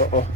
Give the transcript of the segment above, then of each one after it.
Uh-oh.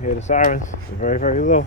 You hear the sirens? They're very, very low.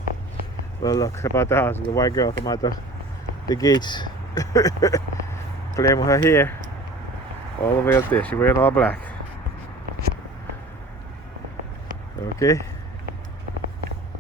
Well, look, step out the house. The white girl come out the gates. Playing with her hair. All the way up there. She's wearing all black. Okay.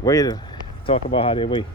Waiting. Talk about how they wait.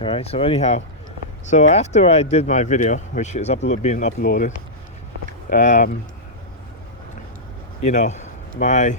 Alright, so anyhow. So after I did my video, which is being uploaded, you know, my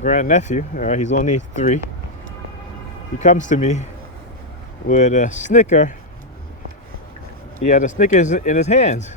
grandnephew, he's only 3, he comes to me with a Snicker. He had a Snickers in his hands.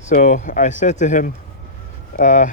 So I said to him, oh,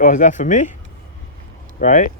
is that for me? Right?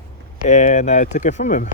And I took it from him.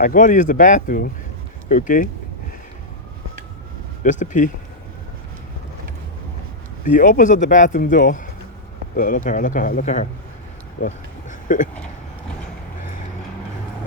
I go to use the bathroom, okay? Just to pee. He opens up the bathroom door. Look at her. Look.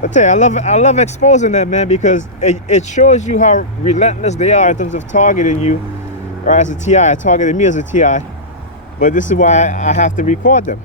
I tell you, I love exposing them, man, because it shows you how relentless they are in terms of targeting you, or as a TI, targeted me as a TI. But this is why I have to record them.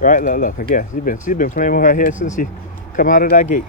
Right? Look again. She's been playing with her hair since she come out of that gate.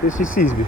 Here she sees me.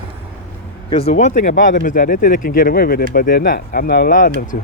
Because the one thing about them is that they think they can get away with it, but they're not. I'm not allowing them to.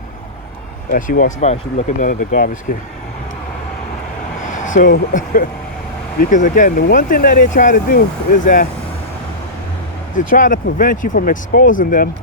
As she walks by, she's looking under the garbage can. So, because again, the one thing that they try to do is that to try to prevent you from exposing them.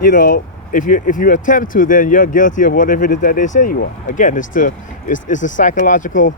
You know, if you attempt to, then you're guilty of whatever it is that they say you are. Again, it's a psychological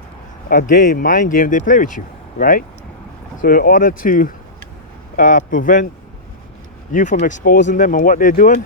mind game they play with you, right? So in order to prevent you from exposing them and what they're doing,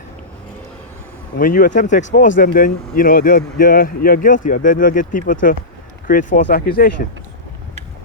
when you attempt to expose them, then you know you're guilty, or then they'll get people to create false accusation.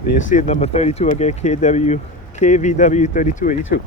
Then you see it, number 32 again, KVW 3282.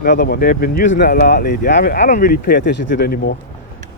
Another one. They've been using that a lot lately. I don't really pay attention to it anymore,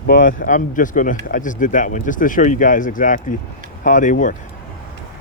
but I just did that one just to show you guys exactly how they work.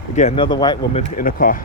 Again, another white woman in a car,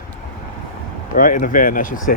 right, in a van, I should say.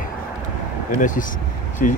And then she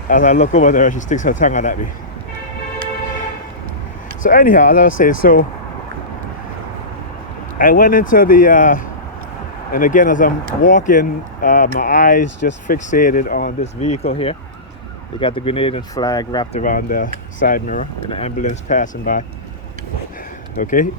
as I look over there, she sticks her tongue out at me. So anyhow, as I was saying, so I went into the and again, as I'm walking, my eyes just fixated on this vehicle here. They got the Grenadian flag wrapped around the side mirror and an ambulance passing by. Okay.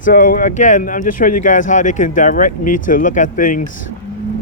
So again, I'm just showing you guys how they can direct me to look at things,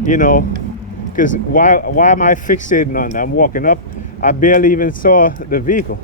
you know, because why am I fixating on that? I'm walking up, I barely even saw the vehicle,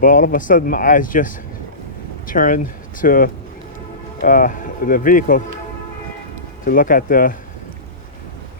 but all of a sudden my eyes just turned to the vehicle to look at the,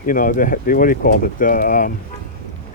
you know, the what do you call it, the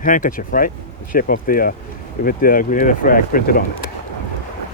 handkerchief, right? The shape of the with the Grenadian flag printed on it.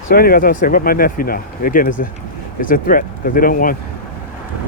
So anyway, as I was saying, with my nephew now, again, it's a threat because they don't want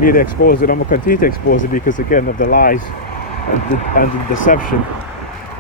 me to expose it. I'm gonna continue to expose it because again of the lies and the deception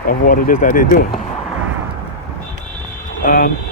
of what it is that they're doing.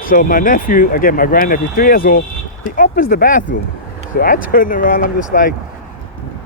So my nephew, again, my grandnephew, 3 years old, he opens the bathroom. So I turn around, I'm just like,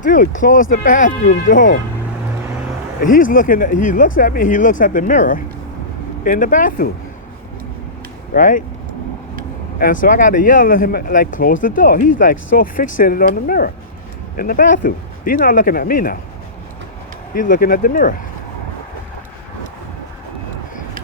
dude, close the bathroom door. He looks at me, he looks at the mirror in the bathroom, right? And so I got to yell at him, like, close the door. He's like so fixated on the mirror in the bathroom. He's not looking at me now. He's looking at the mirror.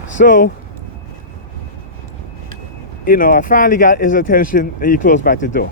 So, you know, I finally got his attention and he closed back the door.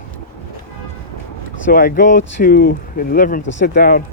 So I go in the living room to sit down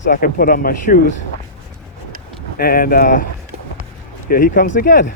so I can put on my shoes. And here he comes again.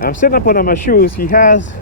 I'm sitting up on my shoes. He has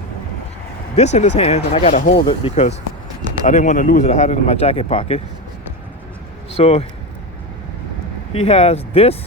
this in his hands, and I gotta hold it because I didn't want to lose it. I had it in my jacket pocket. So he has this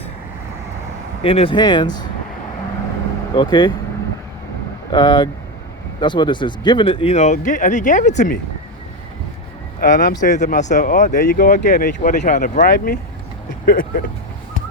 in his hands. Okay, that's what this is. Giving it, you know, and he gave it to me. And I'm saying to myself, oh, there you go again. What, they trying to bribe me? You know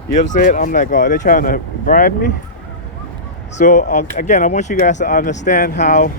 what I'm saying? I'm like, oh, they're trying to bribe me. So again, I want you guys to understand how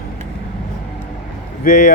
they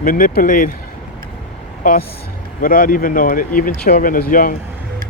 manipulate us without even knowing it. Even children as young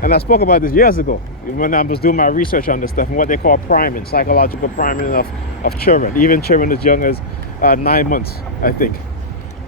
And I spoke about this years ago when I was doing my research on this stuff and what they call priming, psychological priming of children, even children as young as 9 months, I think.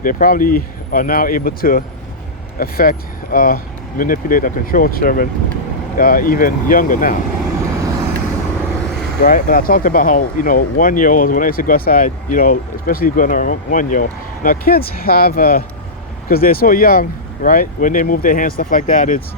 They probably are now able to affect, manipulate, or control children even younger now. Right? But I talked about how, 1-year-olds, when I used to go outside, especially going around 1-year-old. Now kids have, because they're so young, right? When they move their hands, stuff like that, it's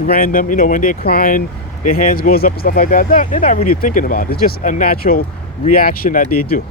random. When they're crying, their hands goes up and stuff like that. They're not really thinking about it. It's just a natural reaction that they do.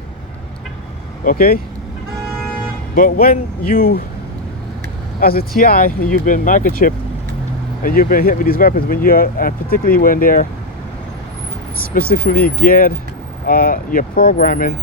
Okay? But when you, as a TI, and you've been microchipped, and you've been hit with these weapons, particularly when they're specifically geared your programming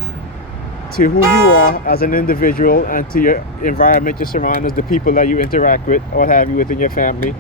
to who you are as an individual and to your environment, your surroundings, the people that you interact with, or what have you, within your family,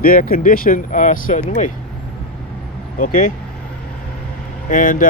they're conditioned a certain way. Okay? And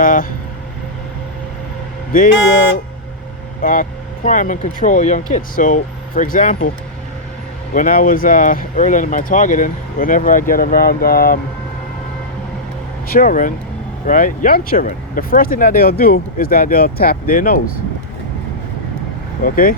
they will prime and control young kids. So, for example, when I was early in my targeting, whenever I get around children, right, young children, the first thing that they'll do is that they'll tap their nose. Okay?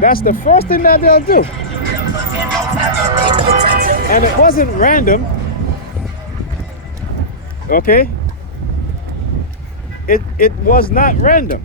That's the first thing that they'll do. And it wasn't random. Okay? It was not random.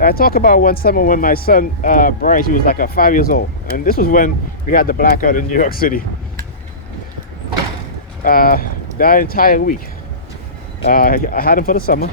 I talk about one summer when my son Bryce, he was like 5 years old, and this was when we had the blackout in New York City. That entire week, I had him for the summer.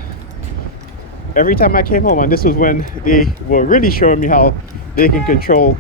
Every time I came home, and this was when they were really showing me how they can control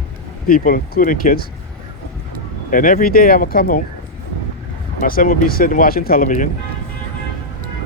people, including kids. And every day I would come home, my son would be sitting watching television,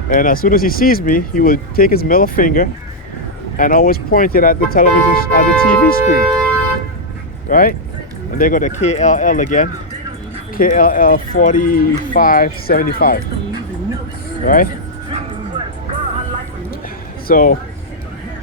and as soon as he sees me, he would take his middle finger and always point it at the television, at the TV screen, right? And they go to KLL again, KLL 4575, right? So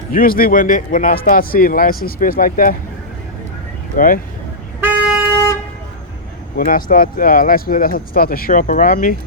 usually when I start seeing license plates like that, right? When I start license plates that start to show up around me,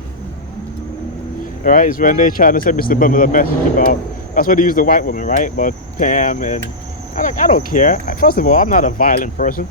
right, is when they try to send me a message about. That's why they use the white woman, right? But Pam, and I don't care. First of all, I'm not a violent person.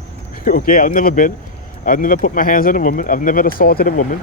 Okay, I've never been. I've never put my hands on a woman. I've never assaulted a woman.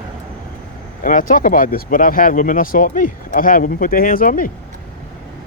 And I talk about this, but I've had women assault me. I've had women put their hands on me.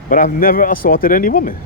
But I've never assaulted any woman.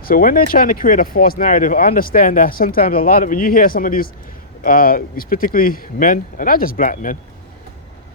So when they're trying to create a false narrative, I understand that sometimes when you hear some of these particularly men, and not just black men,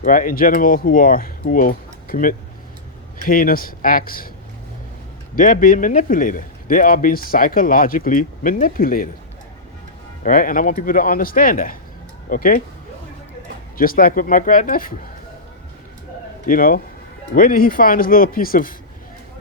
right, in general, who will commit heinous acts, they're being manipulated. They are being psychologically manipulated. All right, and I want people to understand that. Okay, just like with my grandnephew. Where did he find this little piece of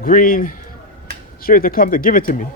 green straight to come to give it to me,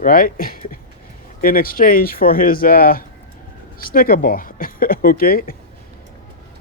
right? In exchange for his Snicker bar. Okay,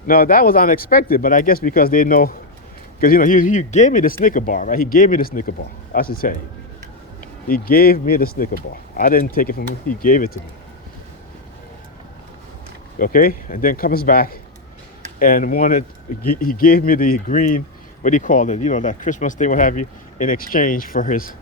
now that was unexpected, but I guess because they know. Because, he gave me the Snicker bar, right? He gave me the Snicker bar, I should say. He gave me the Snicker bar. I didn't take it from him. He gave it to me. Okay? And then comes back and he gave me the green, what do you call it? That Christmas thing, what have you, in exchange for his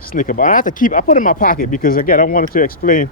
Snicker bar. I put it in my pocket because, again, I wanted to explain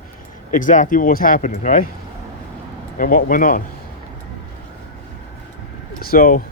exactly what was happening, right? And what went on. So,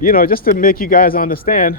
just to make you guys understand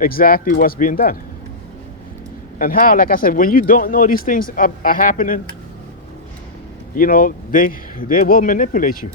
exactly what's being done. And how, like I said, when you don't know these things are happening, they will manipulate you.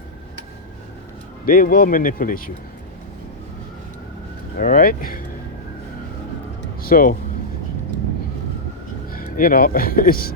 They will manipulate you. All right? So, it's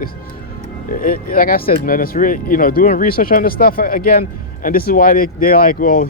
like I said, man, it's really, doing research on this stuff again, and this is why they're like, well,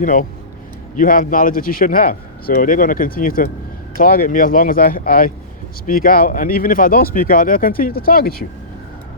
you have knowledge that you shouldn't have. So they're going to continue to target me as long as I speak out. And even if I don't speak out, they'll continue to target you.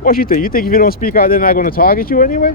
What you think? You think if you don't speak out, they're not going to target you anyway?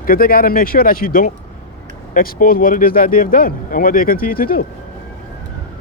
Because they got to make sure that you don't expose what it is that they've done and what they continue to do.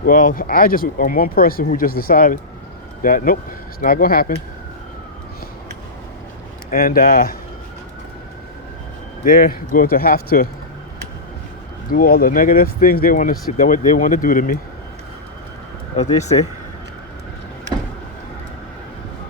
Well, I'm one person who just decided that, nope, it's not going to happen. and they're going to have to do all the negative things they want to do to me, as they say.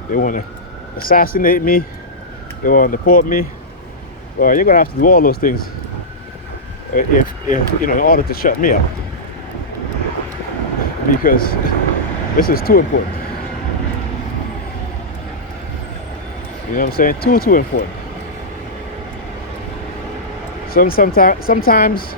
They want to assassinate me. They want to deport me. Well, you're gonna have to do all those things if you know, in order to shut me up, because this is too important. You know what I'm saying? Too important. Sometimes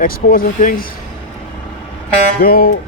exposing things, though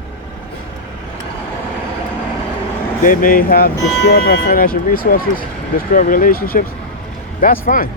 they may have destroyed my financial resources, destroyed relationships, that's fine.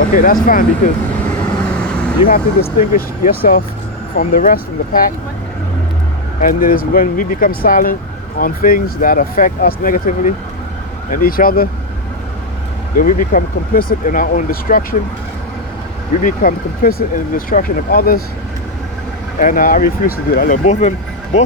Okay, that's fine, because you have to distinguish yourself from the rest of the pack. And it is when we become silent on things that affect us negatively and each other, then we become complicit in our own destruction. We become complicit in the destruction of others. And I refuse to do that. Look, both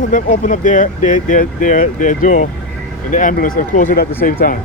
of them open up their door in the ambulance and close it at the same time.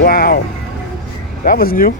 Wow, that was new.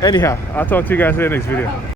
Anyhow, I'll talk to you guys in the next video.